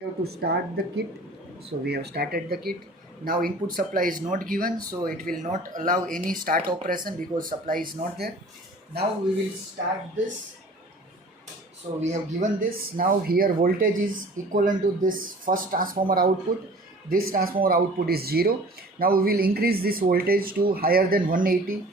We have to start the kit. So we have started the kit. Now input supply is not given, so it will not allow any start operation because supply is not there. Now we will start this. So we have given this. Now here voltage is equivalent to this first transformer output. This transformer output is 0. Now we will increase this voltage to higher than 180.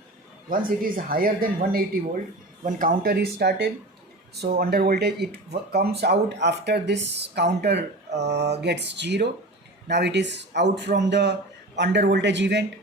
Once it is higher than 180 volt, one counter is started. So under voltage it comes out after this counter gets 0. Now it is out from the under voltage event.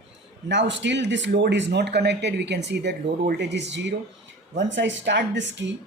Now still this load is not connected. We can see that load voltage is 0. Once I start this key,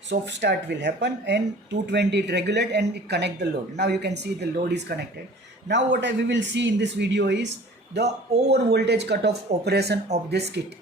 soft start will happen and 220 it regulate and it connect the load. Now you can see the load is connected. Now what we will see in this video is the over voltage cutoff operation of this kit.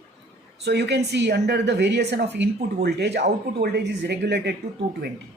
So you can see under the variation of input voltage, output voltage is regulated to 220.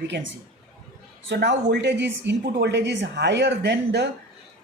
We can see. So now input voltage is higher than the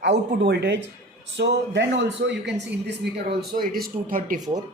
output voltage. So then also you can see in this meter also it is 234.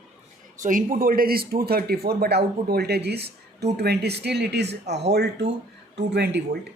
So input voltage is 234 but output voltage is 220. Still it is a hold to 220 volt.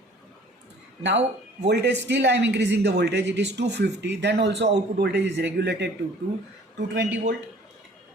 Now voltage still I am increasing the voltage, it is 250. Then also output voltage is regulated to 220 volt.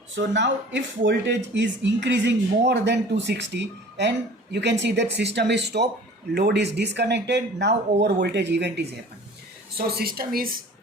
So now if voltage is increasing more than 260 and you can see that system is stopped, load is disconnected, now over voltage event is happened. So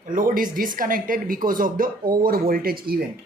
load is disconnected because of the over voltage event.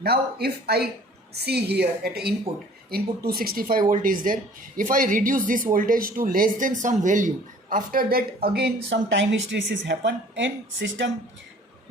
Now if I see here at input 265 volt is there. If I reduce this voltage to less than some value, after that again some time hysteresis happen and system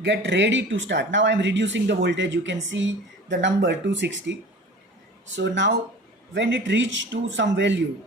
get ready to start. Now I am reducing the voltage, you can see the number 260. So now when it reach to some value,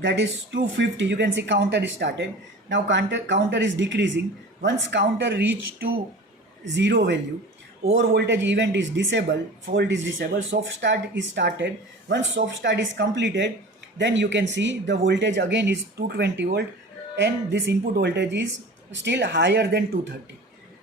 that is 250, you can see counter is started. Now counter is decreasing. Once counter reach to 0 value, over voltage event is disabled, fault is disabled, soft start is started. Once soft start is completed, then you can see the voltage again is 220 volt and this input voltage is still higher than 230.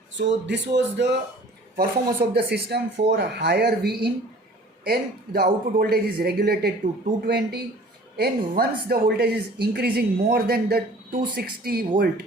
So this was the performance of the system for higher V in, and the output voltage is regulated to 220, and once the voltage is increasing more than the 260 volt,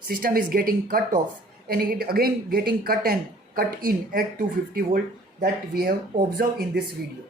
system is getting cut off and it again getting cut in at 250 volt, that we have observed in this video.